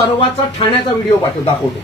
परवाचा ठाण्याचा व्हिडिओ दाखवतो.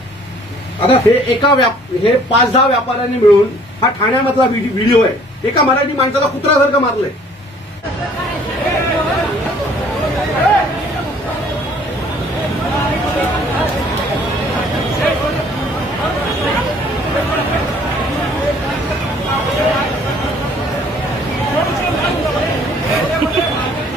आता हे 5-10 व्यापाऱ्यांनी मिळून हा ठाण्यामधला व्हिडिओ आहे. एका मराठी माणसाला कुत्र्यासारखं मारलंय.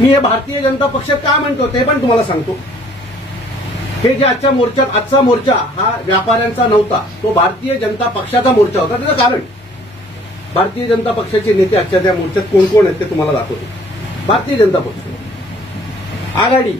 मी हे भारतीय जनता पक्ष काय म्हणतो ते पण तुम्हाला सांगतो. हे जे आजचा मोर्चा हा व्यापाऱ्यांचा नव्हता, तो भारतीय जनता पक्षाचा मोर्चा होता. त्याचं कारण भारतीय जनता पक्षाचे नेते आजच्या त्या मोर्चात कोण कोण आहेत ते तुम्हाला दाखवतो. भारतीय जनता पक्ष आघाडी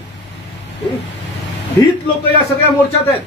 हीच लोक या सगळ्या मोर्चात आहेत,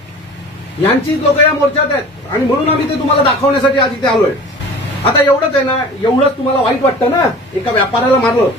यांचीच लोक या मोर्चात आहेत आणि म्हणून आम्ही ते तुम्हाला दाखवण्यासाठी आज इथे आलोय. आता एवढंच आहे ना, एवढंच तुम्हाला वाईट वाटतं ना, एका व्यापाऱ्याला मारलं.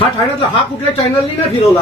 हा ठाण्यातला हा कुठल्या चॅनलनी नाही फिरवला,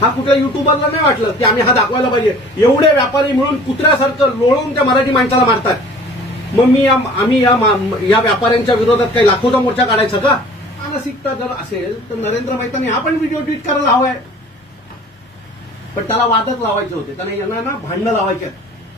हा कुठल्या युट्यूबरला नाही वाटलं की आम्ही हा दाखवायला पाहिजे. एवढे व्यापारी मिळून कुत्र्यासारखं लोळून त्या मराठी माणसाला मारतात. मग आम्ही या व्यापाऱ्यांच्या विरोधात काही लाखोचा मोर्चा काढायचा का? मानसिकता जर असेल तर नरेंद्र मेहतांनी हा पण व्हिडिओ ट्विट करायला हवाय. पण त्याला वादक लावायचे होते, त्यांना यांना ना भांडणं लावायचे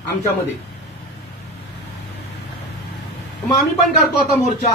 आमच्यामध्ये. मग आम्ही पण काढतो आता मोर्चा.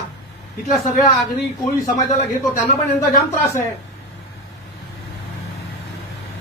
इथल्या सगळ्या आगरी कोळी समाजाला घेतो, त्यांना पण यांचा जाम त्रास आहे.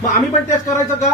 मग आम्ही पण तेच करायचं का?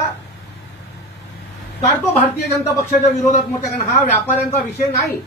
काढतो भारतीय जनता पक्षाच्या विरोधात मोर्चा. कारण हा व्यापाऱ्यांचा विषय नाही,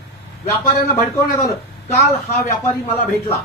व्यापाऱ्यांना भडकवण्यात आलं. काल हा व्यापारी मला भेटला.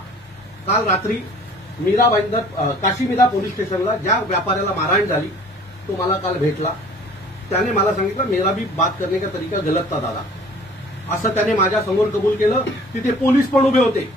काल रात्री मीरा भाईंदर काशीमीरा पोलीस स्टेशनला ज्या व्यापाऱ्याला मारहाण झाली तो मला काल भेटला. त्याने मला सांगितलं मेरा भी बात करने का तरीका गलत था दादा, असं त्याने माझ्या समोर कबूल केलं. तिथे पोलीस पण उभे होते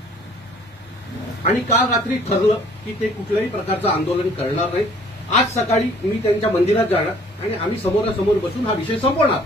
आणि काल रात्री ठरलं की ते कुठल्याही प्रकारचं आंदोलन करणार नाही. आज सकाळी मी त्यांच्या मंदिरात जाणार आणि आम्ही समोरासमोर बसून हा विषय संपवणार,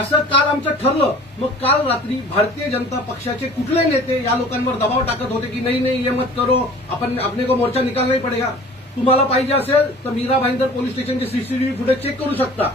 असं काल आमचं ठरलं. मग काल रात्री भारतीय जनता पक्षाचे कुठले नेते या लोकांवर दबाव टाकत होते की नाही ये मत करो, अपने को मोर्चा निकालना ही पडेगा. तुम्हाला पाहिजे असेल तर मीरा भाईंदर पोलीस स्टेशनचे सीसीटीव्ही फुटेज चेक करू शकता.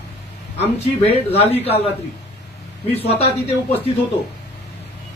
आमची भेट झाली काल रात्री, मी स्वतः तिथे उपस्थित होतो.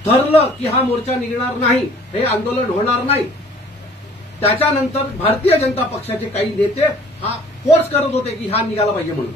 ठरलं की हा मोर्चा निघणार नाही, हे आंदोलन होणार नाही. त्याच्यानंतर भारतीय जनता पक्षाचे काही नेते हा फोर्स करत होते की हा निघाला पाहिजे म्हणून.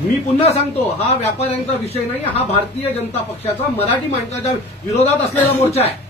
मी पुन्हा सांगतो, हा व्यापाऱ्यांचा विषय नाही, हा भारतीय जनता पक्षाचा मराठी माणसाच्या विरोधात असलेला मोर्चा आहे.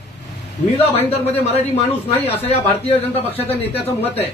मीरा भाईंदरमध्ये मराठी माणूस नाही असं या भारतीय जनता पक्षाच्या नेत्याचं मत आहे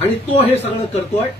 आणि तो हे सगळं करतोय.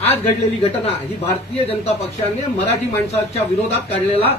आज घडलेली घटना ही भारतीय जनता पक्षाने मराठी माणसाच्या विरोधात काढलेला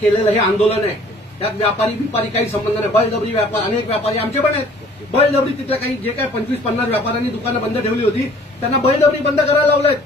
केलेलं हे आंदोलन आहे. त्यात व्यापारी काही संबंध नाही. बळजबरी व्यापार, अनेक व्यापारी आमचे पण आहेत. बळजबरी तिथल्या काही जे काय 25-50 व्यापाऱ्यांनी दुकानं बंद ठेवली होती त्यांना बळजबरी बंद करायला लावलेत.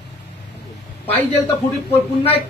पाहिजे तर पुन्हा एक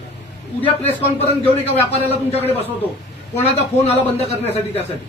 उद्या प्रेस कॉन्फरन्स घेऊन एका व्यापाऱ्याला तुमच्याकडे बसवतो. कोणाचा फोन आला बंद करण्यासाठी, त्यासाठी.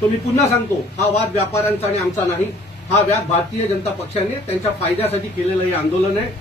तो मी पुन्हा सांगतो, हा वाद व्यापाऱ्यांचा आणि आमचा नाही. हा वाद भारतीय जनता पक्षाने त्यांच्या फायद्यासाठी केलेलं हे आंदोलन आहे.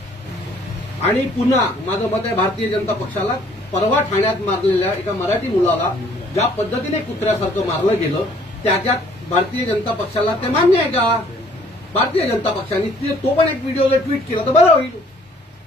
आणि पुन्हा माझं मत आहे, भारतीय जनता पक्षाला परवा ठाण्यात मारलेल्या एका मराठी मुलाला ज्या पद्धतीने कुत्र्यासारखं मारलं गेलं त्याच्यात भारतीय जनता पक्षाला ते मान्य आहे का? भारतीय जनता पक्षाने तो पण एक व्हिडिओ ट्विट केला तर बरं होईल.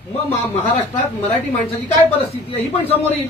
मग महाराष्ट्रात मराठी माणसाची काय परिस्थिती आहे ही पण समोर येईल.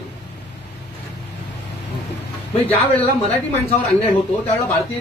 म्हणजे ज्या वेळेला मराठी माणसावर अन्याय होतो त्यावेळेला भारतीय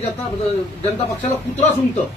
जनता पक्षाला कुत्रा सुंगतं.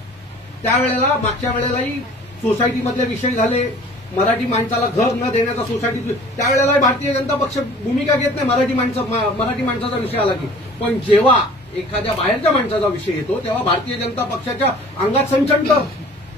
त्यावेळेला मागच्या वेळेलाही सोसायटीमधले विषय झाले, मराठी माणसाला घर न देण्याचा सोसायटी, त्यावेळेला भारतीय जनता पक्ष भूमिका घेत नाही मराठी माणसाचा विषय आला की. पण जेव्हा एखाद्या बाहेरच्या माणसाचा विषय येतो तेव्हा भारतीय जनता पक्षाच्या अंगात संचंत,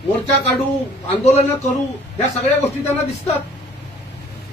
मोर्चा काढू, आंदोलनं करू, या सगळ्या गोष्टी त्यांना दिसतात.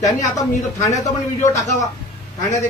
त्यांनी आता ठाण्याचा पण व्हिडिओ टाकावा. ठाण्यात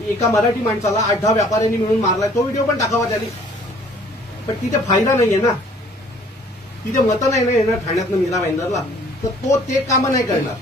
एका मराठी माणसाला 8-10 व्यापाऱ्यांनी मिळून मारलाय, तो व्हिडिओ पण टाकावा त्यांनी. पण तिथे फायदा नाहीये ना, तिथे मतं नाही ना येणार ठाण्यातनं मीरा भाईंदरला, तर तो ते कामं नाही करणार.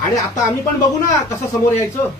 आणि आता आम्ही पण बघू ना कसं समोर यायचं.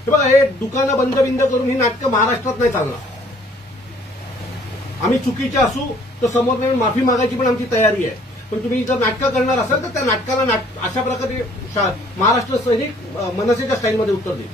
हे बघा, हे दुकानं बंद करून ही नाटकं महाराष्ट्रात नाही चालणार. आम्ही चुकीचे असू तर समोर नाही माफी मागायची पण आमची तयारी आहे. पण तुम्ही जर नाटकं करणार असाल तर त्या नाटकाला अशा प्रकारे महाराष्ट्र सैनिक मनसेच्या स्टाईलमध्ये उत्तर देईल.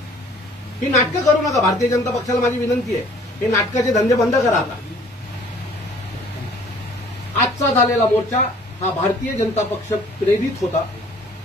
ही नाटकं करू नका. भारतीय जनता पक्षाला माझी विनंती आहे, हे नाटकाचे धंदे बंद करा आता. आजचा झालेला मोर्चा हा भारतीय जनता पक्ष प्रेरित होता.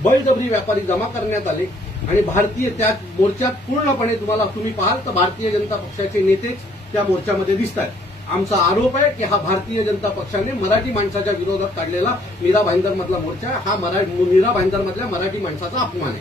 बळजबरी व्यापारी जमा करण्यात आले आणि भारतीय त्या मोर्चात पूर्णपणे तुम्ही पाहाल तर भारतीय जनता पक्षाचे नेतेच त्या मोर्चामध्ये दिसतात. आमचा आरोप आहे की हा भारतीय जनता पक्षाने मराठी माणसाच्या विरोधात काढलेला मीरा भाईंदर मधला मोर्चा हा मीरा भाईंदर मधल्या मराठी माणसाचा अपमान आहे.